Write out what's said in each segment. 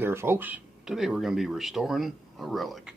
there, folks. Today we're going to be restoring a relic.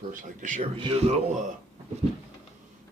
First, I'd like to share with you, though, a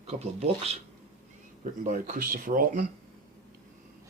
couple of books written by Christopher Altman,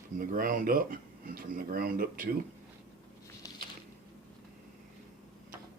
From the Ground Up and From the Ground Up 2.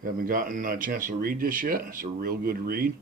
Haven't gotten a chance to read this yet. It's a real good read.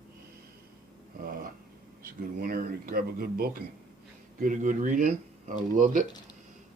It's a good winner to grab a good book and get a good read in. I loved it.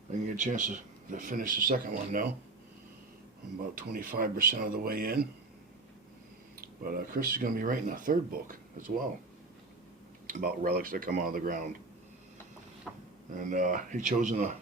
I didn't get a chance to finish the second one now. I'm about 25% of the way in. But Chris is going to be writing a third book as well about relics that come out of the ground. And he's chosen a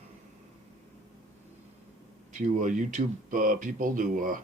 few YouTube people to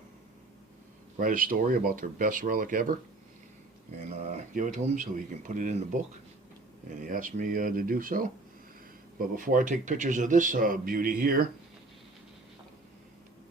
write a story about their best relic ever and give it to him so he can put it in the book. And he asked me to do so. But before I take pictures of this beauty here,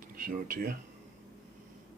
I'll show it to you.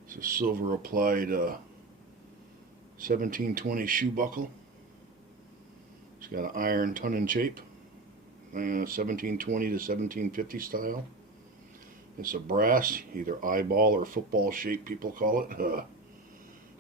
It's a silver applied 1720 shoe buckle. It's got an iron tonge Chape, 1720 to 1750 style. It's a brass, either eyeball or football shape, people call it,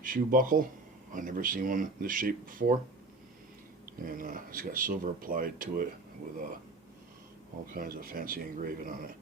shoe buckle. I've never seen one this shape before. And it's got silver applied to it with all kinds of fancy engraving on it.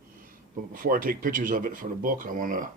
But before I take pictures of it for the book, I want to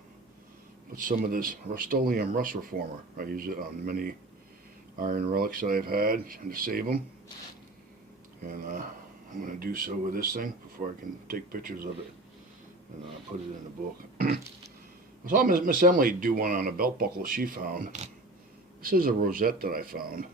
put some of this Rust-Oleum rust reformer. I use it on many iron relics that I've had and to save them. And I'm going to do so with this thing before I can take pictures of it and put it in the book. I saw Miss Emily do one on a belt buckle she found. This is a rosette that I found.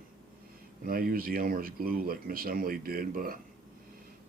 And I use the Elmer's glue like Miss Emily did, but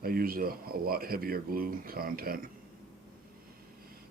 I use a lot heavier glue content.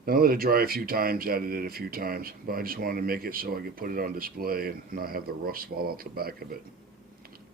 And I let it dry a few times, added it a few times, but I just wanted to make it so I could put it on display and not have the rust fall out the back of it.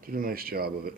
Did a nice job of it.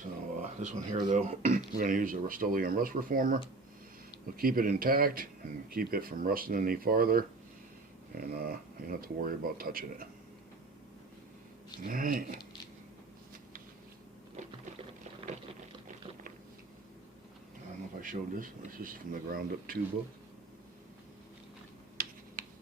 So this one here, though, we're going to use the Rust-Oleum rust reformer. We'll keep it intact and keep it from rusting any farther, and you don't have to worry about touching it. Alright. I don't know if I showed this. This is From the Ground Up 2 book.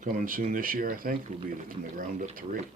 Coming soon this year, I think, will be From the Ground Up 3. Alright,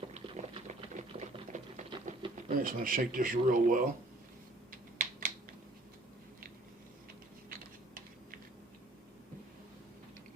so I'm going to shake this real well.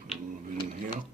Put a little bit in here.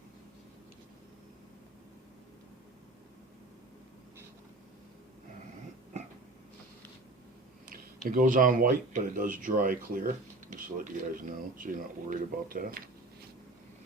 It goes on white, but it does dry clear, just to let you guys know, so you're not worried about that.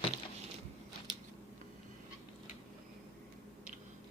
Got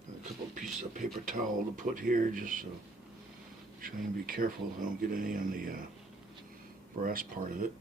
a couple of pieces of paper towel to put here, just so trying to be careful I don't get any on the brass part of it.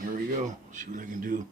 Here we go. See what I can do.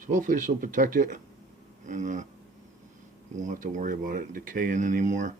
So hopefully this will protect it, and we won't have to worry about it decaying anymore.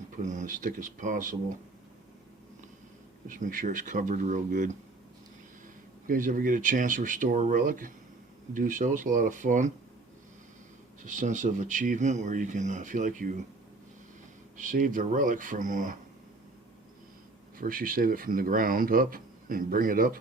I'll put it on as thick as possible. Just make sure it's covered real good. If you guys ever get a chance to restore a relic, do so. It's a lot of fun. It's a sense of achievement where you can feel like you saved the relic from, first you save it from the ground up and bring it up.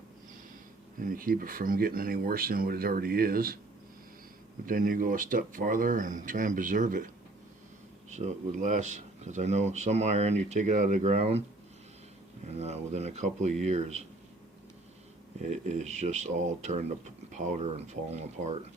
And you keep it from getting any worse than what it already is. But then you go a step farther and try and preserve it so it would last. Because I know some iron, you take it out of the ground, and within a couple of years, it is just all turned to powder and falling apart.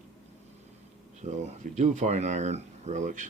So if you do find iron relics,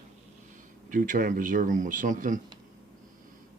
do try and preserve them with something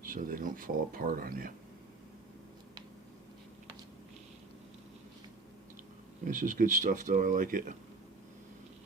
so they don't fall apart on you. This is good stuff, though. I like it.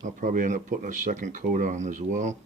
I'll probably end up putting a second coat on as well.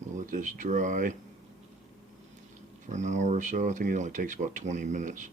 We'll let this dry for an hour or so. I think it only takes about 20 minutes.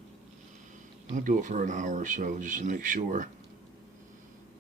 I'll do it for an hour or so just to make sure.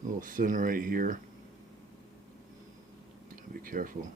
A little thin right here. Be careful.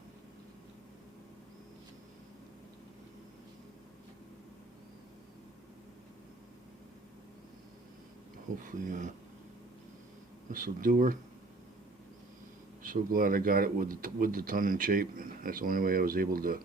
Hopefully this will do her. So glad I got it with the tongue and Chape. That's the only way I was able to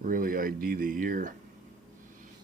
really ID the year.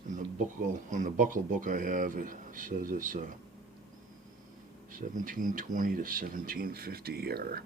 And the buckle, on the buckle book I have, it says it's 1720 to 1750 year.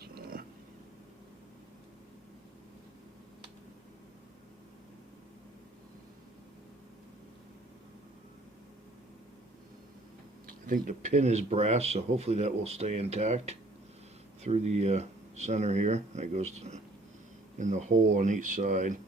So I think the pin is brass, so hopefully that will stay intact through the center here. That goes in the hole on each side.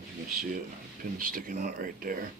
As you can see it, the pin's sticking out right there.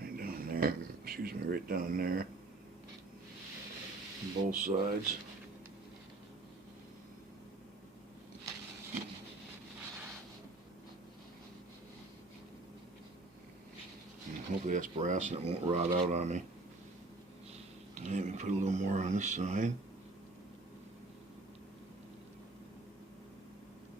Right down there. Excuse me, right down there. On both sides. And hopefully that's brass and it won't rot out on me. Let me put a little more on this side.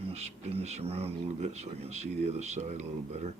I'm going to spin this around a little bit so I can see the other side a little better.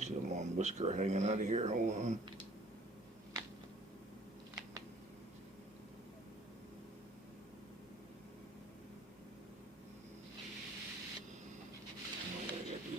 See a long whisker hanging out of here. Hold on.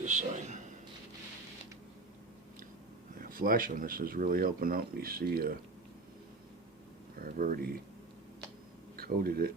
Side. The flash on this is really helping out me see I've already coated it.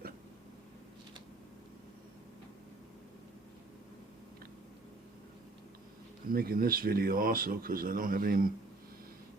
I'm making this video also because I don't have any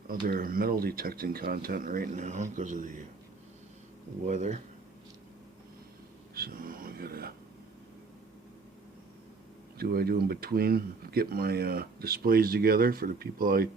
other metal detecting content right now because of the weather. So I gotta do what I do in between, get my displays together for the people I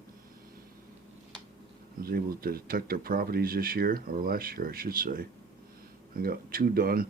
was able to detect their properties this year, or last year I should say. I got 2 done.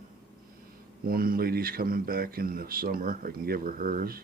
One lady's coming back in the summer, I can give her hers.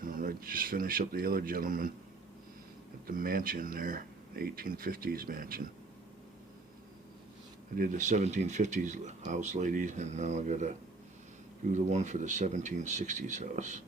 And I just finished up the other gentleman at the mansion there, 1850s mansion. I did the 1750s house lady, and now I gotta do the one for the 1760s house.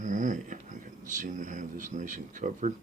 Alright, I seem to have this nice and covered.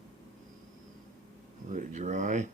Let it dry.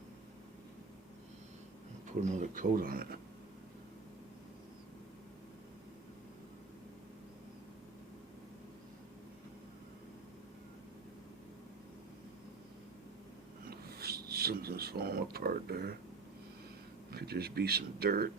I'll put another coat on it. Something's falling apart there. Could just be some dirt.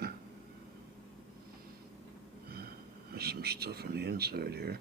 There's some stuff on the inside here.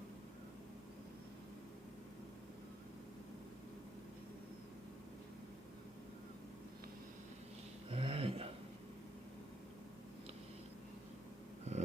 Alright.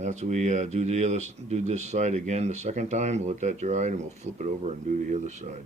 After we do this side again the second time, we'll let that dry and we'll flip it over and do the other side.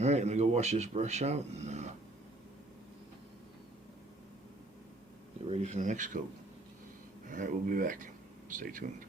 Alright, let me go wash this brush out and get ready for the next coat. Alright, we'll be back. Stay tuned.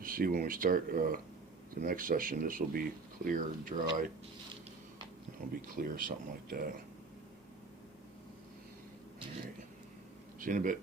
You see when we start the next session, this will be clear, dry. It'll be clear, something like that. Alright, see you in a bit.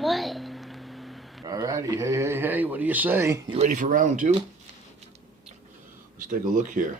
What? Alrighty, hey, what do you say? You ready for round 2? Let's take a look here.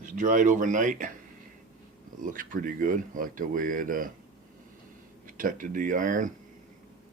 It's dried overnight. It looks pretty good. I like the way it protected the iron.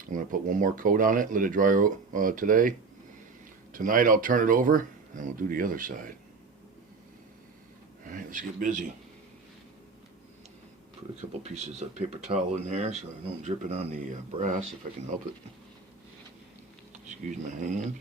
I'm going to put one more coat on it, let it dry today. Tonight I'll turn it over and we'll do the other side. Alright, let's get busy. Put a couple pieces of paper towel in there so I don't drip it on the brass if I can help it. Excuse my hand.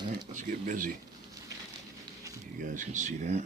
Alright, let's get busy. You guys can see that.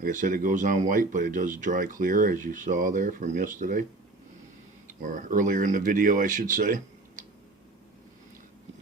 Like I said, it goes on white, but it does dry clear, as you saw there from yesterday. Or earlier in the video, I should say. I'm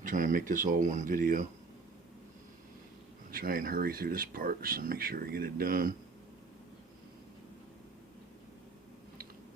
trying to make this all one video. I'll try and hurry through this part so make sure I get it done.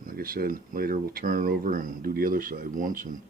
Like I said, later we'll turn it over and do the other side once, and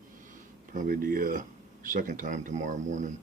probably the second time tomorrow morning.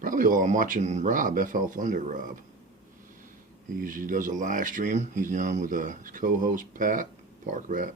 Probably while I'm watching Rob, FL Thunder Rob. He usually does a live stream. He's on with his co-host Pat, Park Rat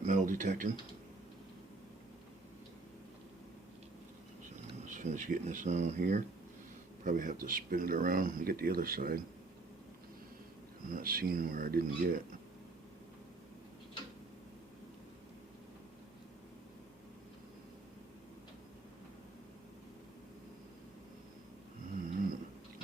Metal Detecting. So let's finish getting this on here. Probably have to spin it around and get the other side. I'm not seeing where I didn't get it.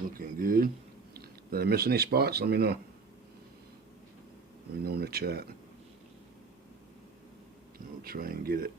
Looking good. Did I miss any spots? Let me know. Let me know in the chat. I'll try and get it.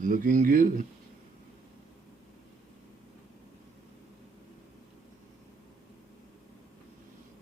Looking good.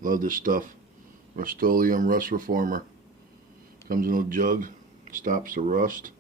Love this stuff. Rust-Oleum Rust Reformer. Comes in a jug. Stops the rust.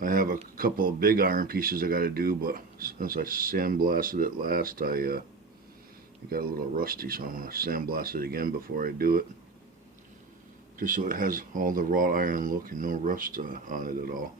I have a couple of big iron pieces I got to do, but since I sandblasted it last, it got a little rusty, so I'm going to sandblast it again before I do it. Just so it has all the wrought iron look and no rust on it at all.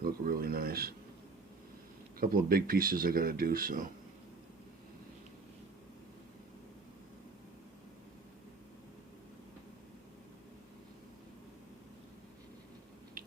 They look really nice. A couple of big pieces I got to do, so.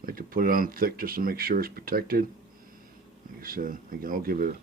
I like to put it on thick just to make sure it's protected. Like I said, I'll give it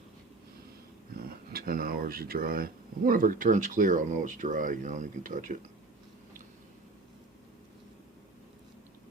10 hours to dry. Whenever it turns clear, I'll know it's dry. You can touch it.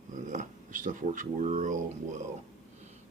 But this stuff works real well.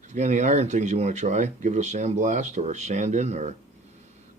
If you got any iron things you want to try, give it a sandblast or sanding or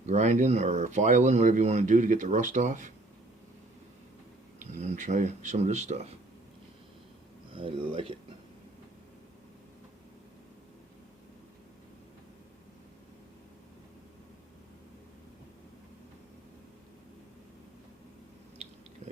grinding or filing, whatever you want to do to get the rust off. And then try some of this stuff. I like it.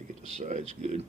Get the sides good.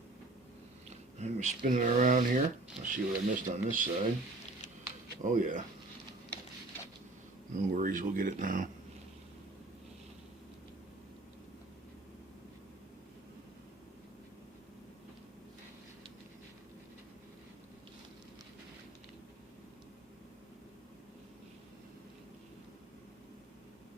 And we're spinning around here. Let's see what I missed on this side. Oh yeah. No worries, we'll get it now.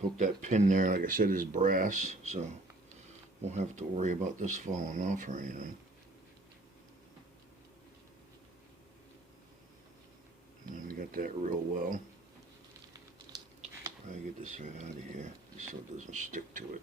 Hope that pin there, like I said, is brass, so won't have to worry about this falling off or anything. And we got that real well. Try to get this thing out of here so it doesn't stick to it.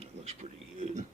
That looks pretty good. Get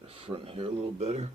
the front here a little better.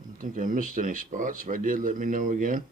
I don't think I missed any spots. If I did, let me know again.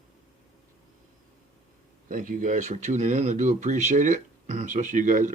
Thank you guys for tuning in. I do appreciate it, especially you guys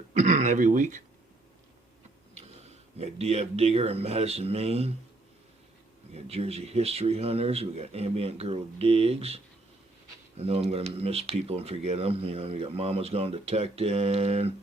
every week. We got DF Digger in Madison, Maine. We got Jersey History Hunters. We got Ambient Girl Digs. I know I'm going to miss people and forget them. We got Mama's Gone Detecting.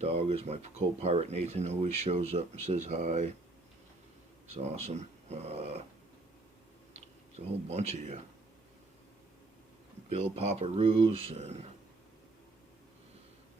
Dog is my co-pirate Nathan, always shows up and says hi. It's awesome. There's a whole bunch of you. Bill Paparoos, and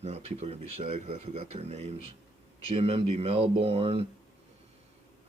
now people are going to be sad because I forgot their names. Jim M.D. Melbourne.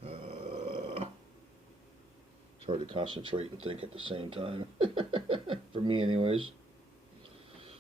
It's hard to concentrate and think at the same time. For me, anyways.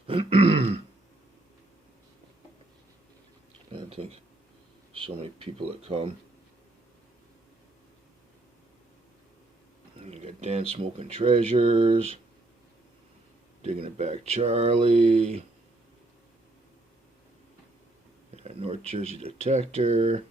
I think so many people that come. And you got Dan Smoking Treasures. Digging It Back Charlie. North Jersey Detector.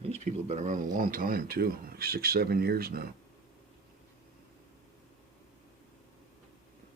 These people have been around a long time too, like 6-7 years now.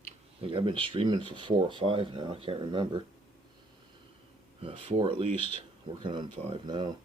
I think I've been streaming for 4 or 5 now, I can't remember. 4 at least, working on 5 now.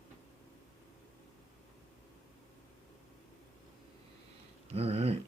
Alright,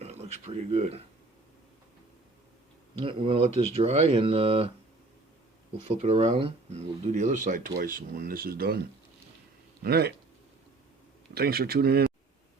that looks pretty good. Right, we're going to let this dry and we'll flip it around and we'll do the other side twice when this is done. Alright, thanks for tuning in.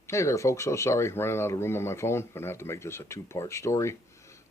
Hey there folks, so sorry, running out of room on my phone. Gonna have to make this a 2-part story.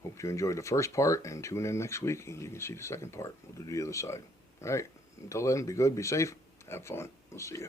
Hope you enjoyed the first part and tune in next week and you can see the second part. We'll do the other side. Alright, until then, be good, be safe, have fun. We'll see you.